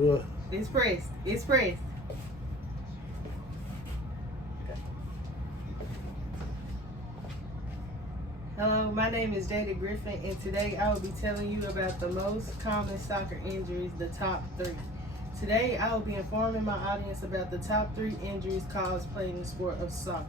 What? It's pressed. It's pressed. Hello, my name is Jada Griffin, and today I will be telling you about the most common soccer injuries, the top 3. Today I will be informing my audience about the top 3 injuries caused playing the sport of soccer.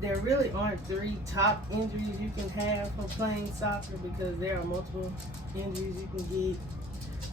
There really aren't 3 top injuries you can have from playing soccer because there are multiple injuries you can get.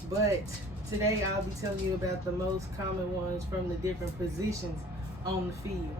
But today I'll be telling you about the most common ones from the different positions on the field.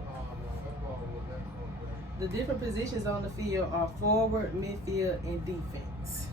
The different positions on the field are forward, midfield, and defense.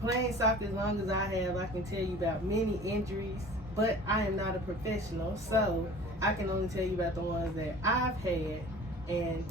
Playing soccer as long as I have, I can tell you about many injuries, but I am not a professional, so I can only tell you about the ones that I've had and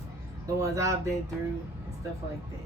the ones I've been through and stuff like that.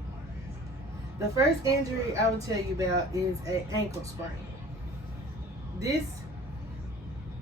The first injury I will tell you about is an ankle sprain. This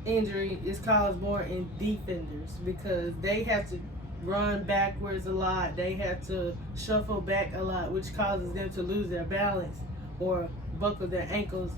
injury is caused more in defenders because they have to run backwards a lot. They have to shuffle back a lot, which causes them to lose their balance or buckle their ankles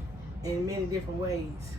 in many different ways.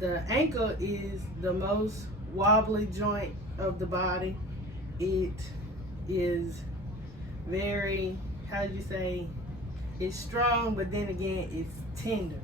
The ankle is the most wobbly joint of the body. It is very, how do you say, it's strong, but then again, it's tender.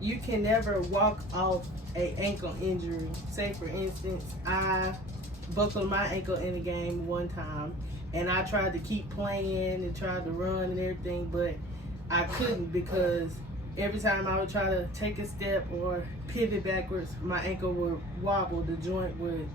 You can never walk off an ankle injury. Say, for instance, I buckled my ankle in a game one time, and I tried to keep playing and tried to run and everything, but I couldn't because every time I would try to take a step or pivot backwards, my ankle would wobble. The joint would,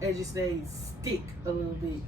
as you say, stick a little bit.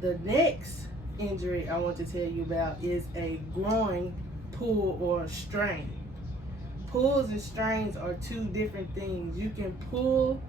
The next injury I want to tell you about is a groin pull or strain. Pulls and strains are 2 different things. You can pull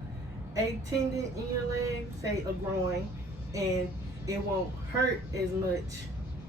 a tendon in your leg, say a groin, and it won't hurt as much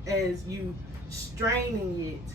as you straining it,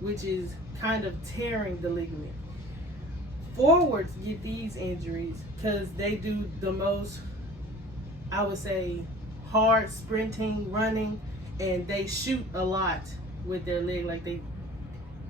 which is kind of tearing the ligament. Forwards get these injuries because they do the most, I would say, hard sprinting, running, and they shoot a lot with their leg, like they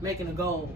making a goal.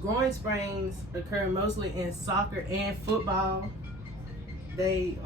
Groin sprains occur mostly in soccer and football. The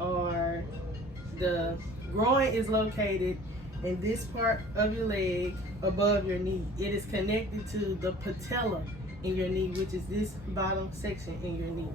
groin is located in this part of your leg above your knee. It is connected to the patella in your knee, which is this bottom section in your knee.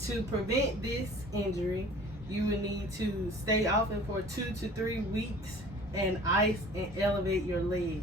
To prevent this injury, you will need to stay off it for 2 to 3 weeks and ice and elevate your leg.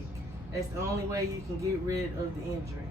That's the only way you can get rid of the injury.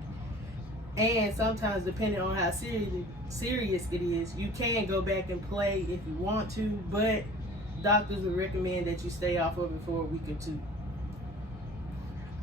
And sometimes, depending on how serious it is, you can go back and play if you want to, but doctors would recommend that you stay off of it for a week or 2.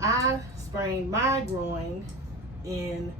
I sprained my groin in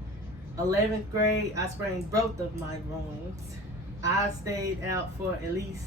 11th grade. I sprained both of my groins. I stayed out for at least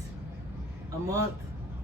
a month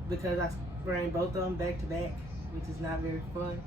because I sprained both of them back to back, which is not very fun.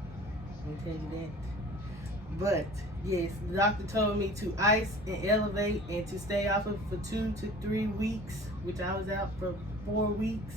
Let me tell you that. But yes, the doctor told me to ice and elevate and to stay off of it for 2 to 3 weeks, which I was out for 4 weeks.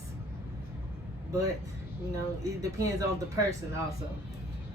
But you know, it depends on the person also.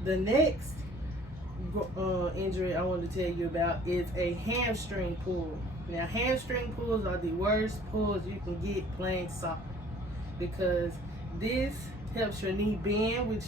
The next injury I want to tell you about is a hamstring pull. Now, hamstring pulls are the worst pulls you can get playing soccer because this helps your knee bend, which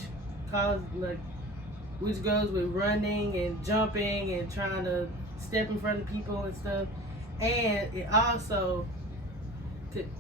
goes with running and jumping and trying to step in front of people and stuff. And it also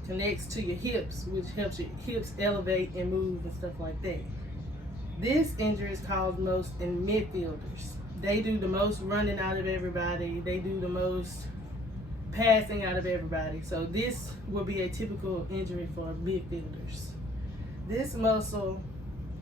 connects to your hips, which helps your hips elevate and move and stuff like that. This injury is caused most in midfielders. They do the most running out of everybody. They do the most passing out of everybody. So this will be a typical injury for midfielders. This muscle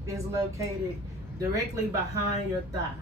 is located directly behind your thigh.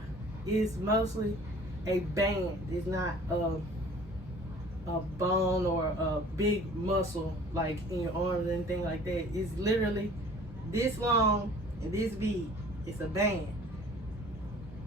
It's mostly a band. It's not a bone or a big muscle like in your arms or anything like that. It's literally this long and this big. It's a band.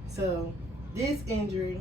So this injury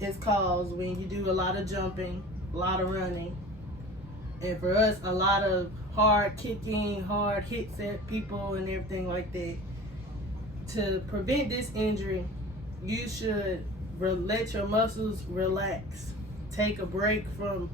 is caused when you do a lot of jumping, a lot of running, And for us, a lot of hard kicking, hard hits at people and everything like that. To prevent this injury, you should let your muscles relax. Take a break from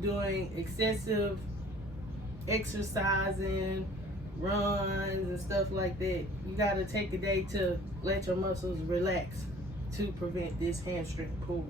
doing excessive exercising, runs, and stuff like that. You got to take a day to let your muscles relax to prevent this hamstring pull.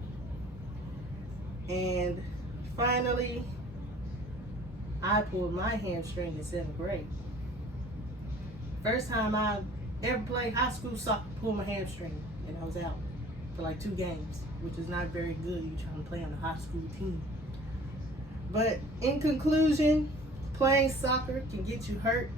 And finally, I pulled my hamstring in 7th grade. First time I ever played high school soccer, pulled my hamstring, and I was out for like 2 games, which is not very good. You trying to play on a high school team. But in conclusion, playing soccer can get you hurt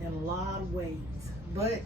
in a lot of ways. But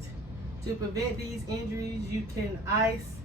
to prevent these injuries, you can ice,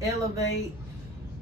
elevate,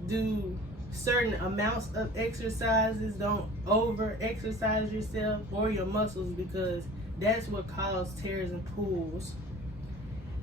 do certain amounts of exercises. Don't over exercise yourself or your muscles, because that's what causes tears and pulls.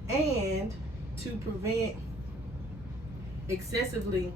And to prevent excessively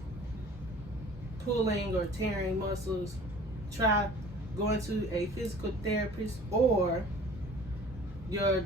pulling or tearing muscles, try going to a physical therapist, or your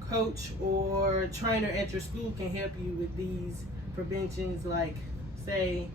coach or trainer at your school can help you with these preventions, like say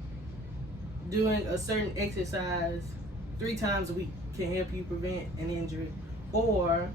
doing a certain exercise 3 times a week can help you prevent an injury. Or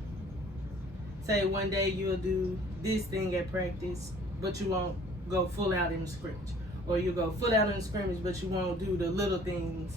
say one day you'll do this thing at practice, but you won't go full out in the scrimmage. Or you'll go full out in the scrimmage, but you won't do the little things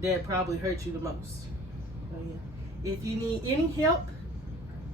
that probably hurt you the most. So yeah. If you need any help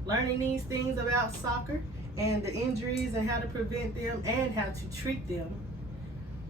learning these things about soccer and the injuries and how to prevent them and how to treat them,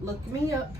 look me up.